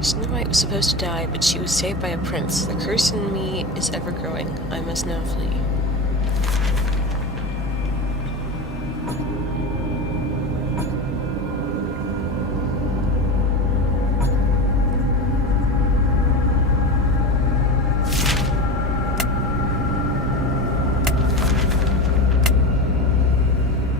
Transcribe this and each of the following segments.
Snow White was supposed to die, but she was saved by a prince. The curse in me is ever growing. I must now flee.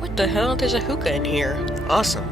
What the hell? There's a hookah in here. Awesome.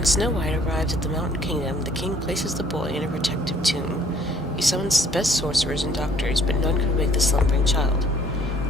When Snow White arrives at the Mountain Kingdom, the king places the boy in a protective tomb. He summons the best sorcerers and doctors, but none could wake the slumbering child.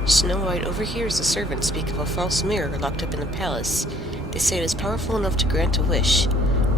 Snow White overhears the servants speak of a false mirror locked up in the palace. They say it is powerful enough to grant a wish.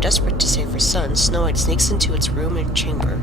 Desperate to save her son, Snow White sneaks into its room and chamber.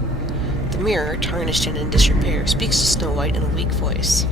The mirror, tarnished and in disrepair, speaks to Snow White in a weak voice.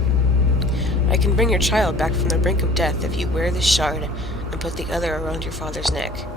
"I can bring your child back from the brink of death if you wear this shard and put the other around your father's neck."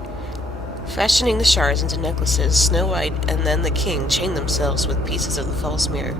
Fashioning the shards into necklaces, Snow White and then the king chain themselves with pieces of the false mirror,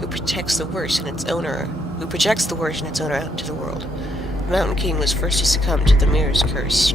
who projects the worst in its owner out to the world. The Mountain King was first to succumb to the mirror's curse.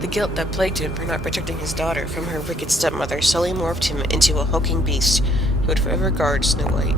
The guilt that plagued him for not protecting his daughter from her wicked stepmother slowly morphed him into a hulking beast who would forever guard Snow White.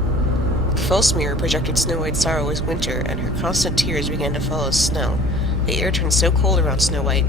The false mirror projected Snow White's sorrow as winter, and her constant tears began to fall as snow. The air turned so cold around Snow White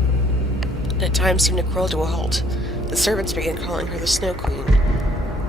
that time seemed to crawl to a halt. The servants began calling her the Snow Queen.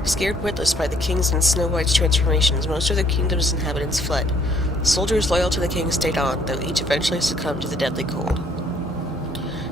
Scared witless by the king's and Snow White's transformations, most of the kingdom's inhabitants fled. Soldiers loyal to the king stayed on, though each eventually succumbed to the deadly cold.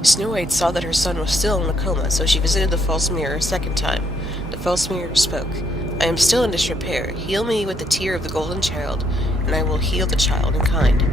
Snow White saw that her son was still in a coma, so she visited the false mirror a second time. The false mirror spoke. "I am still in disrepair. Heal me with the tear of the golden child, and I will heal the child in kind."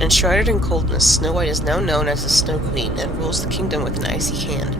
Enshrouded in coldness, Snow White is now known as the Snow Queen and rules the kingdom with an icy hand.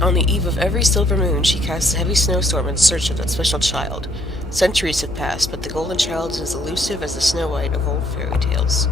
On the eve of every silver moon, she casts a heavy snowstorm in search of that special child. Centuries have passed, but the golden child is as elusive as the Snow White of old fairy tales.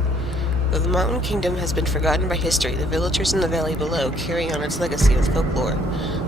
Though the Mountain Kingdom has been forgotten by history, the villagers in the valley below carry on its legacy with folklore.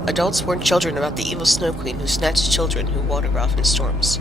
Adults warn children about the evil Snow Queen who snatches children who wander off in storms.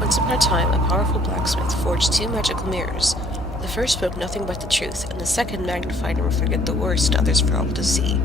Once upon a time, a powerful blacksmith forged two magical mirrors. The first spoke nothing but the truth, and the second magnified and reflected the worst others were able to see.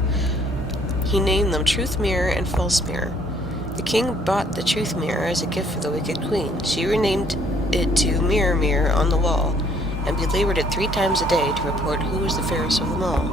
He named them Truth Mirror and False Mirror. The king bought the Truth Mirror as a gift for the wicked queen. She renamed it to Mirror Mirror on the wall, and belabored it 3 times a day to report who was the fairest of them all.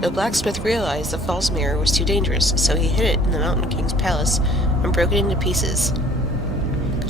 The blacksmith realized the false mirror was too dangerous, so he hid it in the Mountain King's palace and broke it into pieces.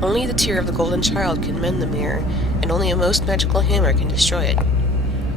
Only the tear of the golden child can mend the mirror, and only a most magical hammer can destroy it.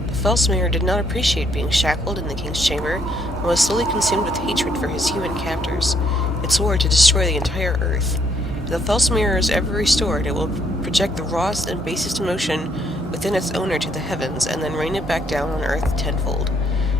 The false mirror did not appreciate being shackled in the king's chamber, and was slowly consumed with hatred for his human captors. It swore to destroy the entire earth. If the false mirror is ever restored, it will project the rawest and basest emotion within its owner to the heavens, and then rain it back down on earth tenfold.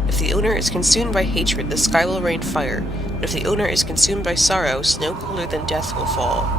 If the owner is consumed by hatred, the sky will rain fire, but if the owner is consumed by sorrow, snow colder than death will fall.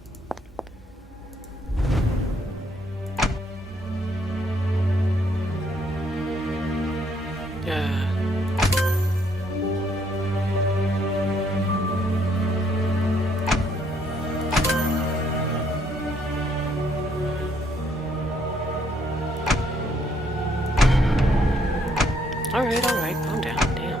Alright, calm down, damn.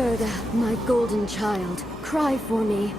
Gerda, my golden child, cry for me.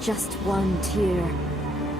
Just one tear.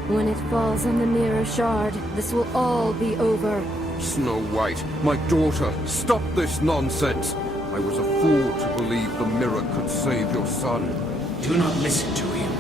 When it falls on the mirror shard, this will all be over. Snow White, my daughter, stop this nonsense! I was a fool to believe the mirror could save your son. Do not listen to him.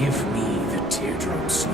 Give me the teardrop, Snow,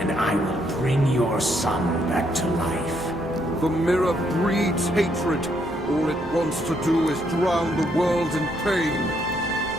and I will bring your son back to life. The mirror breeds hatred. All it wants to do is drown the world in pain.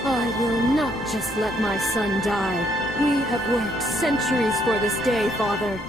I will not just let my son die. We have worked centuries for this day, Father.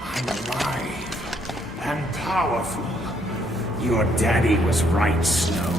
I'm alive and powerful. Your daddy was right, Snow.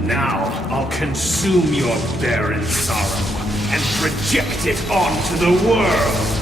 Now I'll consume your barren sorrow and project it onto the world.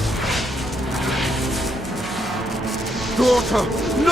Daughter, no!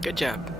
Good job.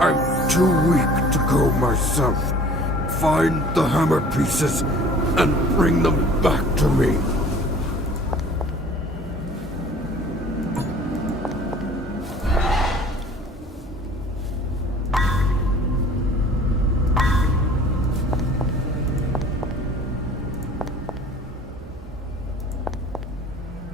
I'm too weak to go myself. Find the hammer pieces and bring them back to me.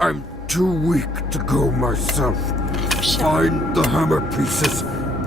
I'm too weak to go myself. Find the hammer pieces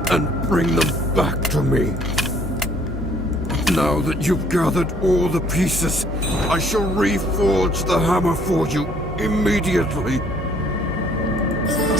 and bring them back to me. Now that you've gathered all the pieces, I shall reforge the hammer for you immediately.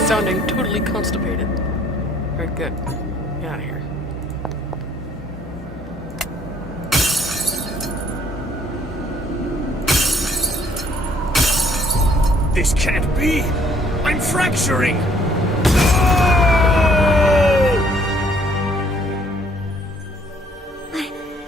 Sounding totally constipated. Very good. Get out of here. This can't be! I'm fracturing!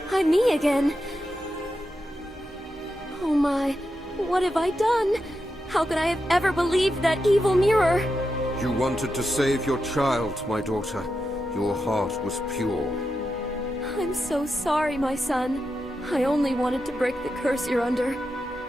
I'm me again. Oh my, what have I done? How could I have ever believed that evil mirror? You wanted to save your child, my daughter. Your heart was pure. I'm so sorry, my son. I only wanted to break the curse you're under.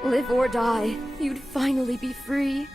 Live or die, you'd finally be free.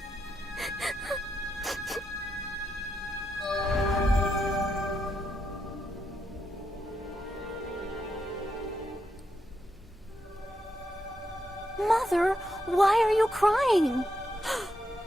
Mother, why are you crying?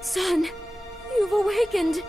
Son, you've awakened.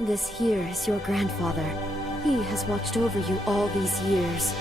This here is your grandfather. He has watched over you all these years.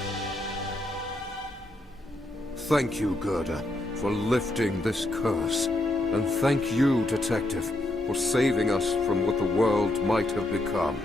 Thank you, Gerda, for lifting this curse. And thank you, Detective, for saving us from what the world might have become.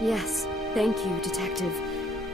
Yes, thank you, Detective.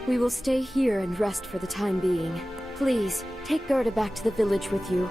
We will stay here and rest for the time being. Please, take Gerda back to the village with you.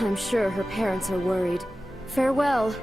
I'm sure her parents are worried. Farewell.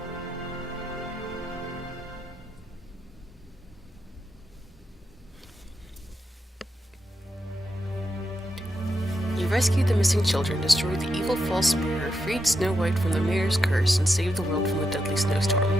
rescued the missing children, destroyed the evil false mirror, freed Snow White from the mirror's curse, and saved the world from a deadly snowstorm.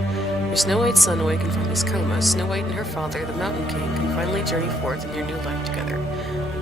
With Snow White's son awakened from his coma, Snow White and her father, the Mountain King, can finally journey forth in their new life together.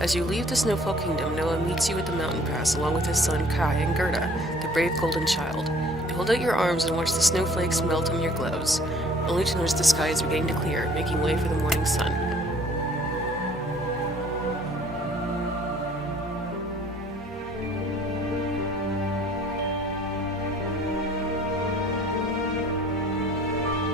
As you leave the Snowfall Kingdom, Noah meets you at the mountain pass along with his son Kai and Gerda, the brave golden child. You hold out your arms and watch the snowflakes melt on your gloves, only to notice the sky is beginning to clear, making way for the morning sun.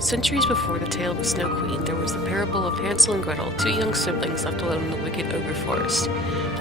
Centuries before the tale of the Snow Queen, there was the parable of Hansel and Gretel, two young siblings left alone in the wicked ogre forest.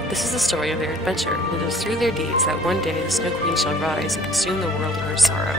This is the story of their adventure, and it is through their deeds that one day the Snow Queen shall rise and consume the world in her sorrow.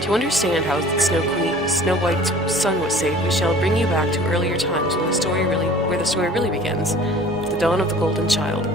To understand how Snow White's son was saved, we shall bring you back to earlier times where the story really begins, with the dawn of the Golden Child.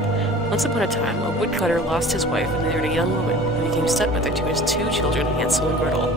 Once upon a time, a woodcutter lost his wife and married a young woman who became stepmother to his two children, Hansel and Gretel.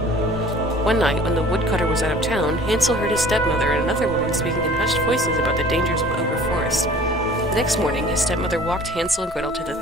One night, when the woodcutter was out of town, Hansel heard his stepmother and another woman speaking in hushed voices about the dangers of Ogre Forest. The next morning, his stepmother walked Hansel and Gretel to the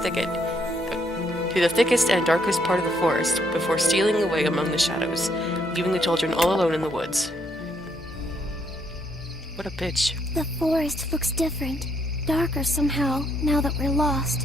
thickest and darkest part of the forest, before stealing away among the shadows, leaving the children all alone in the woods. What a bitch. The forest looks different. Darker somehow, now that we're lost.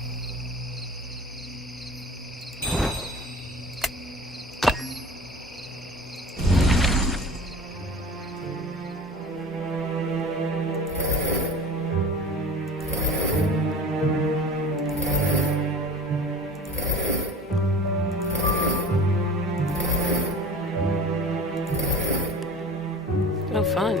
Oh, fun.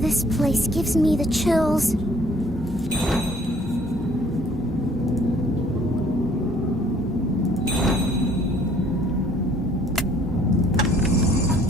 This place gives me the chills.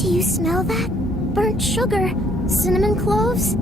Do you smell that? Burnt sugar, cinnamon cloves,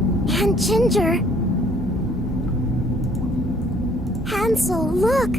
and ginger. Hansel, look!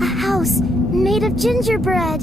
A house made of gingerbread.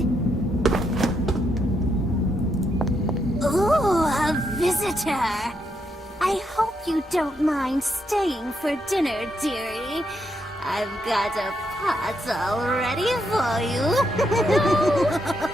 Ooh, a visitor. I hope you don't mind staying for dinner, dearie. I've got a pot all ready for you. No!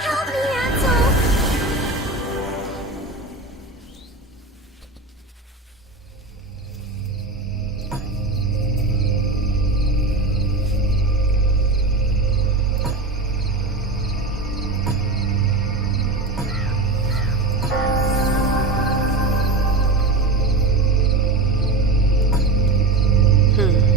Help me, Hansel!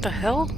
The hell?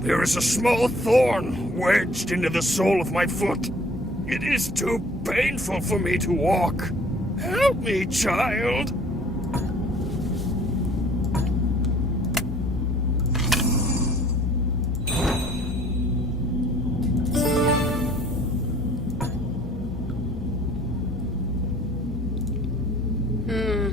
There is a small thorn wedged into the sole of my foot. It is too painful for me to walk. Help me, child.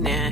Nah.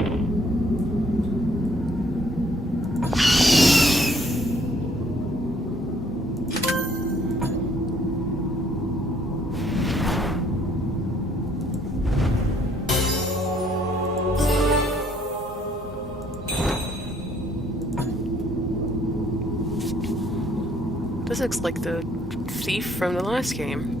This looks like the thief from the last game.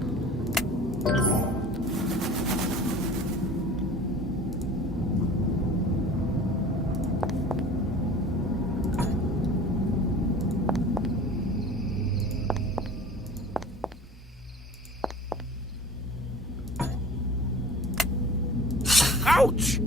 Ouch!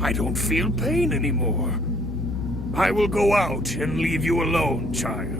I don't feel pain anymore. I will go out and leave you alone, child.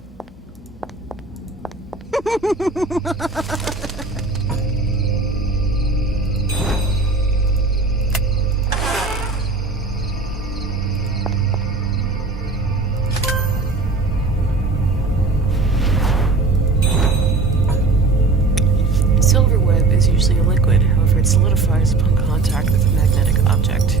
Silver web is usually a liquid, however it solidifies upon contact with a magnetic object.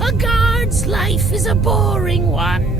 A guard's life is a boring one.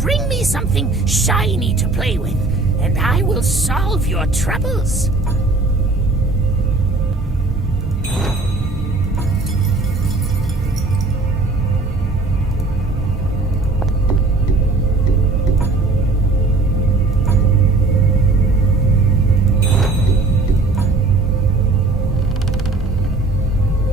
Bring me something shiny to play with, and I will solve your troubles.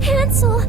Hansel,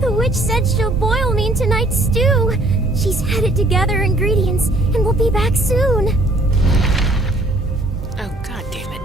the witch said she'll boil me in tonight's stew. She's headed to gather ingredients and will be back soon. Oh, god damn it.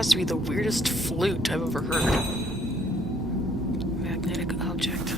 has to be the weirdest flute I've ever heard. Magnetic object.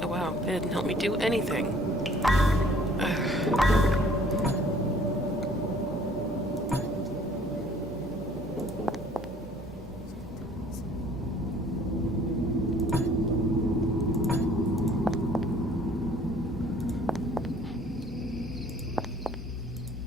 Oh wow, it didn't help me do anything.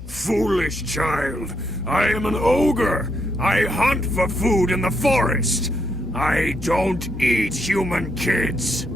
Foolish child! I am an ogre! I hunt for food in the forest! I don't eat human kids!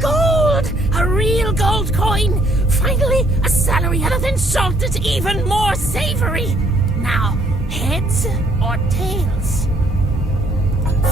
Gold! A real gold coin! Finally, a salary other than salt that's even more savory! Now, heads or tails?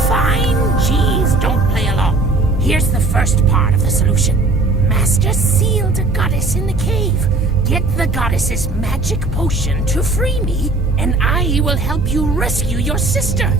Fine, geez, don't play along. Here's the first part of the solution. Master sealed a goddess in the cave. Get the goddess's magic potion to free me, and I will help you rescue your sister.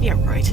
Yeah, right.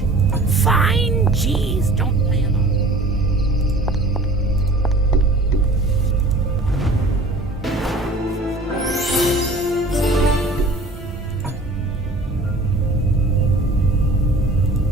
Fine, geez, don't play along.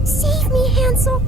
Save me, Hansel.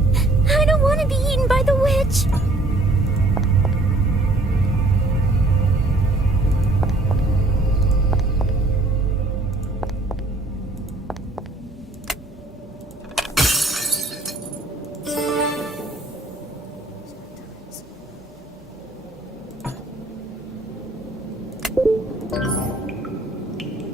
I don't want to be eaten by the witch.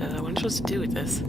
What am I supposed to do with this?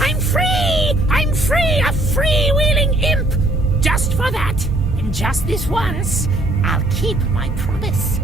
I'm free! I'm free! A freewheeling imp! Just for that, and just this once, I'll keep my promise.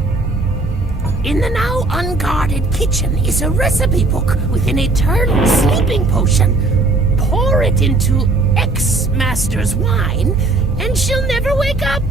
In the now unguarded kitchen is a recipe book with an eternal sleeping potion. Pour it into X-Master's wine, and she'll never wake up.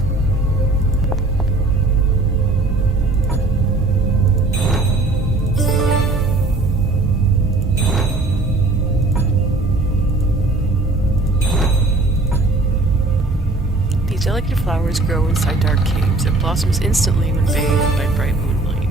These delicate flowers grow inside dark caves. It blossoms instantly when bathed by bright moonlight.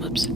Whoops.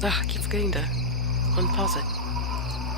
I keep forgetting to unpause it.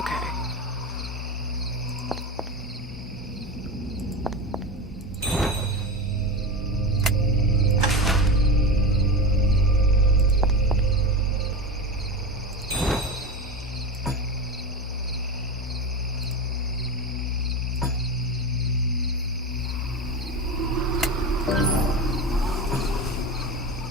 Okay.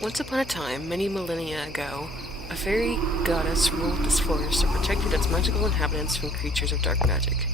Once upon a time, many millennia ago, a fairy goddess ruled this forest and protected its magical inhabitants from creatures of dark magic.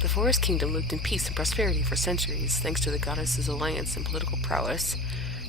The Forest Kingdom lived in peace and prosperity for centuries, thanks to the goddess's alliance and political prowess.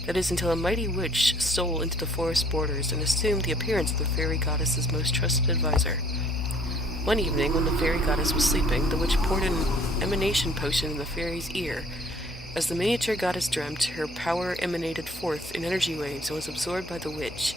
That is, until a mighty witch stole into the forest borders and assumed the appearance of the fairy goddess's most trusted advisor. One evening, when the fairy goddess was sleeping, the witch poured an emanation potion in the fairy's ear. As the miniature goddess dreamt, her power emanated forth in energy waves and was absorbed by the witch.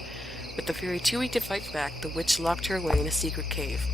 With the fairy too weak to fight back, the witch locked her away in a secret cave.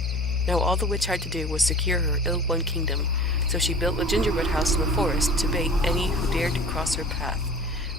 Now all the witch had to do was secure her ill-won kingdom, so she built a gingerbread house in the forest to bait any who dared to cross her path,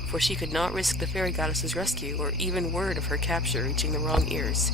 for she could not risk the fairy goddess's rescue or even word of her capture reaching the wrong ears.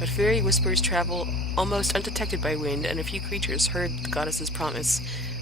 But fairy whispers travel almost undetected by wind, and a few creatures heard the goddess's promise.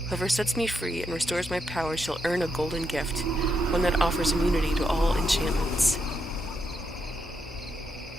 Whoever sets me free and restores my power shall earn a golden gift, one that offers immunity to all enchantments.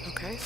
Okay.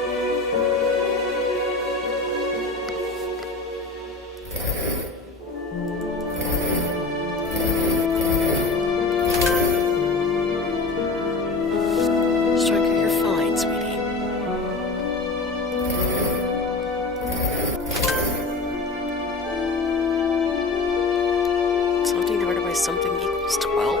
Something equals 12?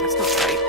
That's not right.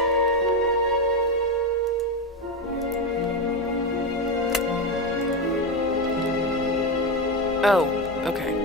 Oh, okay.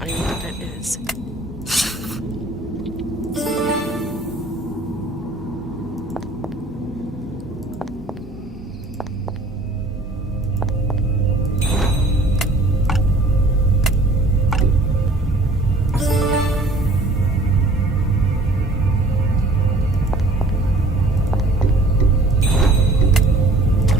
I don't even know what that is.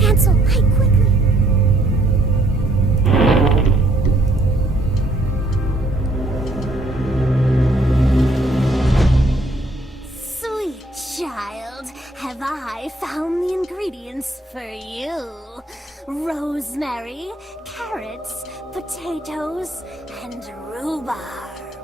Hansel, hide quickly. Sweet child, have I found the ingredients for you? Rosemary, carrots, potatoes, and rhubarb.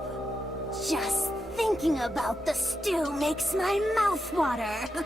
Just thinking about the stew makes my mouth water.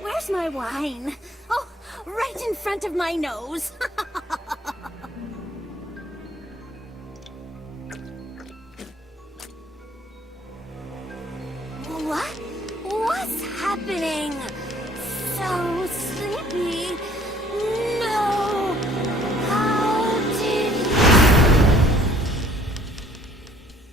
Where's my wine? Oh, right in front of my nose.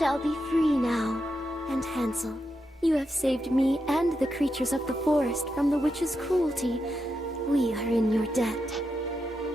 shall be free now. And Hansel, you have saved me and the creatures of the forest from the witch's cruelty. We are in your debt.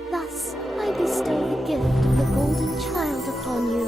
Thus, I bestow the gift of the golden child upon you.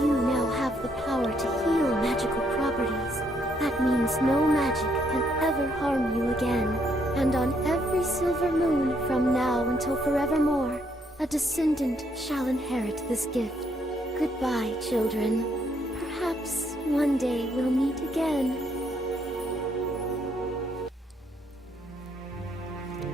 You now have the power to heal magical properties. That means no magic can ever harm you again. And on every silver moon from now until forevermore, a descendant shall inherit this gift. Goodbye, children. Perhaps one day we'll meet again.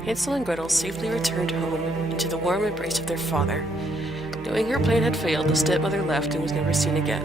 Hansel and Gretel safely returned home into the warm embrace of their father. Knowing her plan had failed, the stepmother left and was never seen again.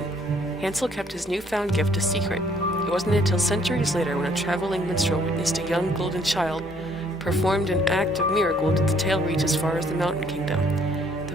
Hansel kept his newfound gift a secret. It wasn't until centuries later when a traveling minstrel witnessed a young golden child performed an act of miracle did the tale reach as far as the Mountain Kingdom.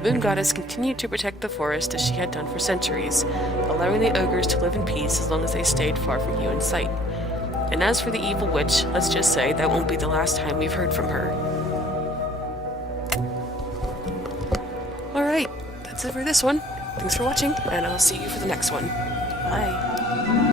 The Moon Goddess continued to protect the forest as she had done for centuries, allowing the ogres to live in peace as long as they stayed far from human sight. And as for the evil witch, let's just say that won't be the last time we've heard from her. Alright, that's it for this one. Thanks for watching, and I'll see you for the next one. Bye.